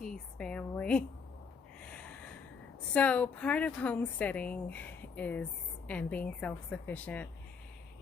Peace, family. So, part of homesteading is, and being self sufficient,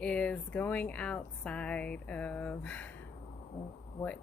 is going outside of what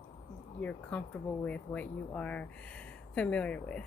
you're comfortable with, what you are familiar with.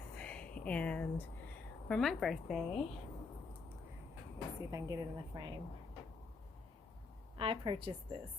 And for my birthday, let's see if I can get it in the frame, I purchased this.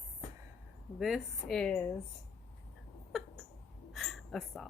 This is a saw.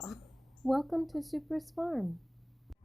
Welcome to supersfarm.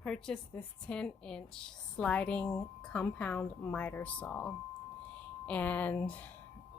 Purchased this 10-inch sliding compound miter saw, and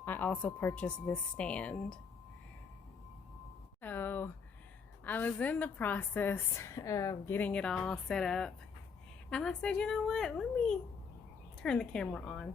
I also purchased this stand. So I was in the process of getting it all set up, and I said, you know what, let me turn the camera on.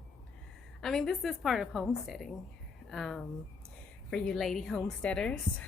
I mean, this is part of homesteading. For you lady homesteaders,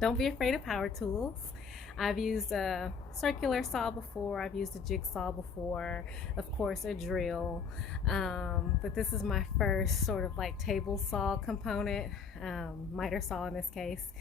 don't be afraid of power tools. I've used a circular saw before, I've used a jigsaw before, of course a drill, but this is my first sort of like table saw component, miter saw in this case,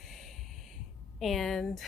and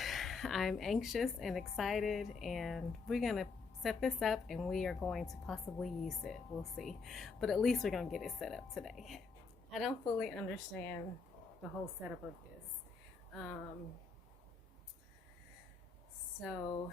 I'm anxious and excited, and we're gonna set this up and we are going to possibly use it. We'll see, but at least we're gonna get it set up today. I don't fully understand the whole setup of this. So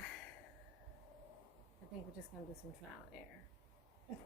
I think we're just gonna do some trial and error.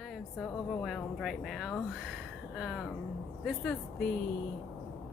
I am so overwhelmed right now. This is the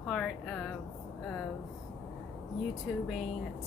part of YouTubing that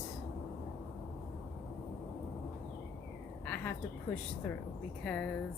I have to push through because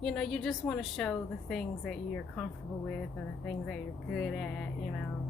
you know, you just want to show the things that you're comfortable with and the things that you're good at, you know,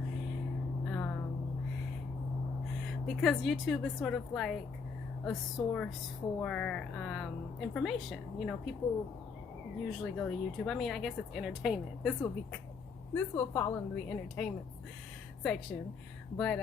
because YouTube is sort of like a source for information. You know, people usually go to YouTube. I mean, I guess it's entertainment. This will fall into the entertainment section, but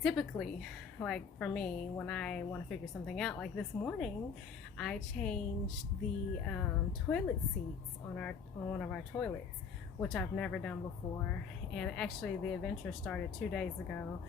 typically, like for me, when I want to figure something out, like this morning, I changed the toilet seats on one of our toilets, which I've never done before. And actually, the adventure started 2 days ago.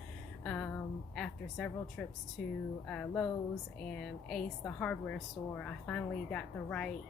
After several trips to Lowe's and Ace, the hardware store, I finally got the right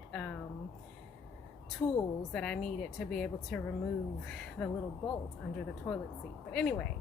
tools that I needed to be able to remove the little bolt under the toilet seat. But anyway,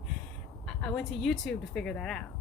I went to YouTube to figure that out.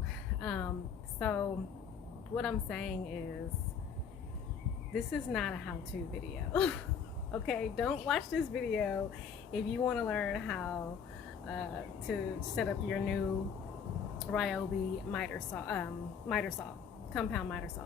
So what I'm saying is, this is not a how-to video. Okay, don't watch this video if you want to learn how to set up your new Ryobi miter saw, compound miter saw.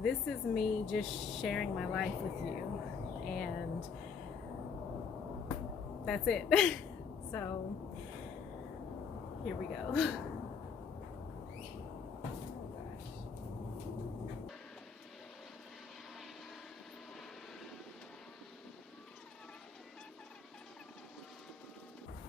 This is me just sharing my life with you, and that's it. So here we go.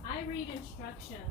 I read instructions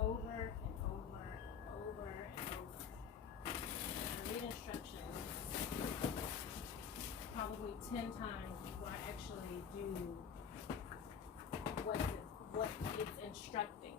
over and over and over and over. I read instructions probably 10 times before I actually do what it's instructing.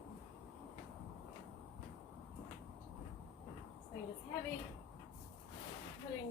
This thing is heavy. Putting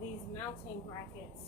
these mounting brackets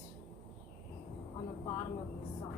on the bottom of the saw.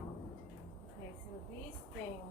Okay, so these things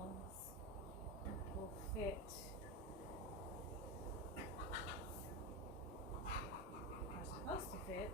will fit, are supposed to fit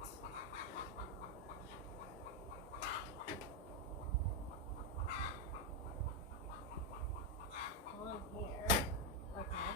on here. Okay.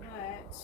But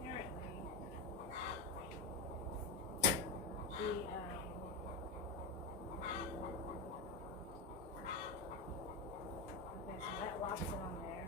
apparently the okay, so that locks it on there.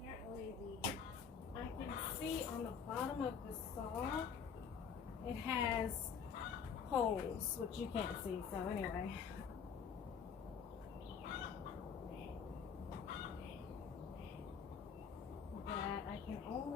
Apparently I can see on the bottom of the saw, it has holes, which you can't see, so anyway. That I can only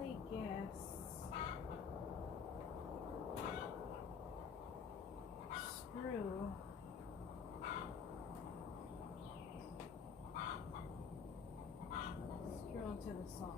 saw.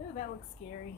Ooh, that looks scary.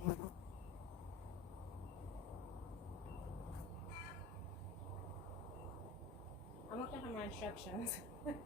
I'm looking for my instructions. Let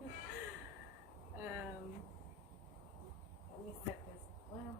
me set this. Well,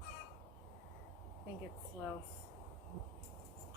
I think it's slow.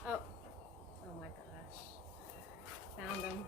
Oh, oh my gosh. Found him.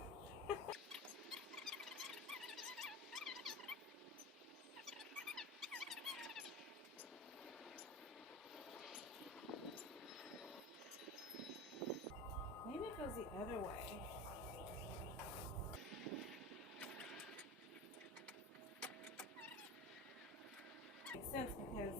Maybe it goes the other way. Makes sense because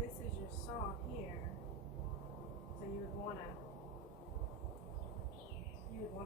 this is your saw here. So you would want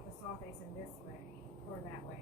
the saw facing this way or that way.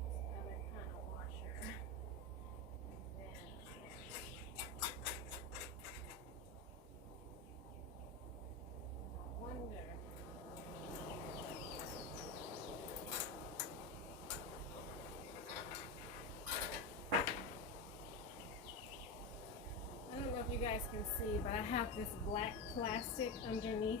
You guys can see, but I have this black plastic underneath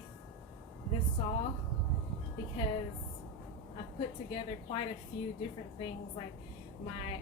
this saw because I've put together quite a few different things, like my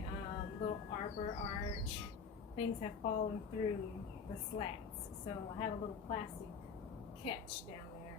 little arbor arch. Things have fallen through the slats, so I have a little plastic catch down there.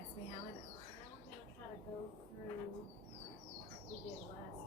Ask me how I know. Now we're going to try to go through what we did last time.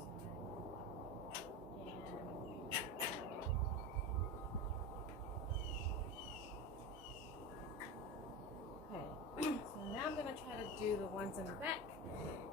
So now I'm going to try to do the ones in the back,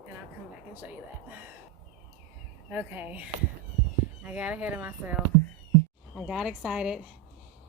and I'll come back and show you that. Okay, I got ahead of myself. I got excited,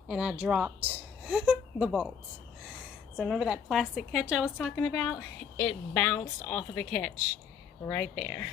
and I dropped the bolts. So remember that plastic catch I was talking about? It bounced off of the catch right there.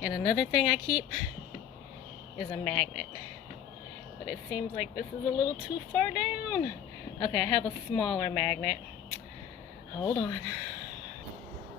And another thing I keep is a magnet. But it seems like this is a little too far down. Okay, I have a smaller magnet. Hold on.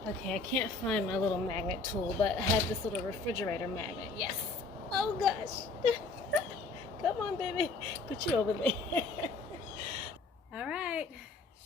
Okay, I can't find my little magnet tool, but I have this little refrigerator magnet. Yes. Oh gosh. Come on, baby. Put you over there. All right,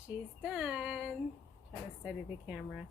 she's done. Try to steady the camera.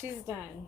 She's done.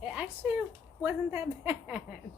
It actually wasn't that bad.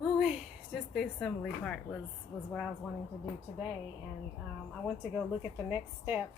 Oh wait, just the assembly part was what I was wanting to do today, and I went to go look at the next step.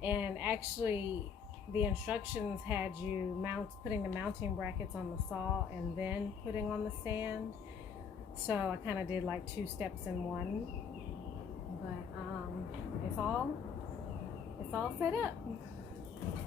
And actually the instructions had you putting the mounting brackets on the saw and then putting on the stand. So I kind of did like 2 steps in one. But it's all set up.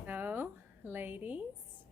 So ladies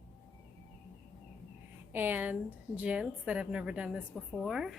and gents that have never done this before,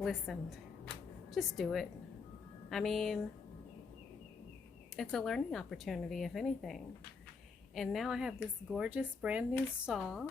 listen, just do it. I mean, it's a learning opportunity, if anything. And now I have this gorgeous brand new saw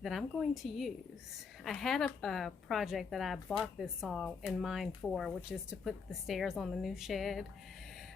that I'm going to use. I had a project that I bought this saw in mind for, which is to put the stairs on the new shed.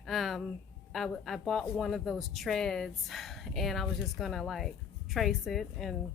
I bought one of those treads, and I was just gonna like trace it and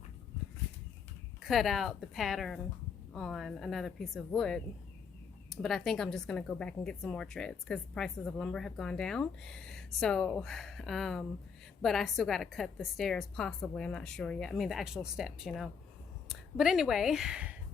cut out the pattern on another piece of wood. But I think I'm just going to go back and get some more treads because prices of lumber have gone down. So, but I still got to cut the stairs possibly. I'm not sure yet. I mean, the actual steps, you know. But anyway,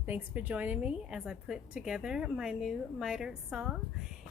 Thanks for joining me as I put together my new miter saw,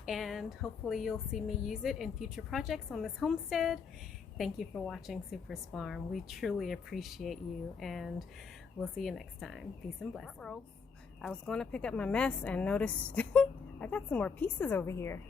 and hopefully you'll see me use it in future projects on this homestead. Thank you for watching Super's Farm. We truly appreciate you, and we'll see you next time. Peace and blessings. I was going to pick up my mess and noticed I got some more pieces over here.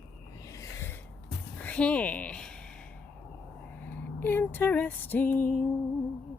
Interesting.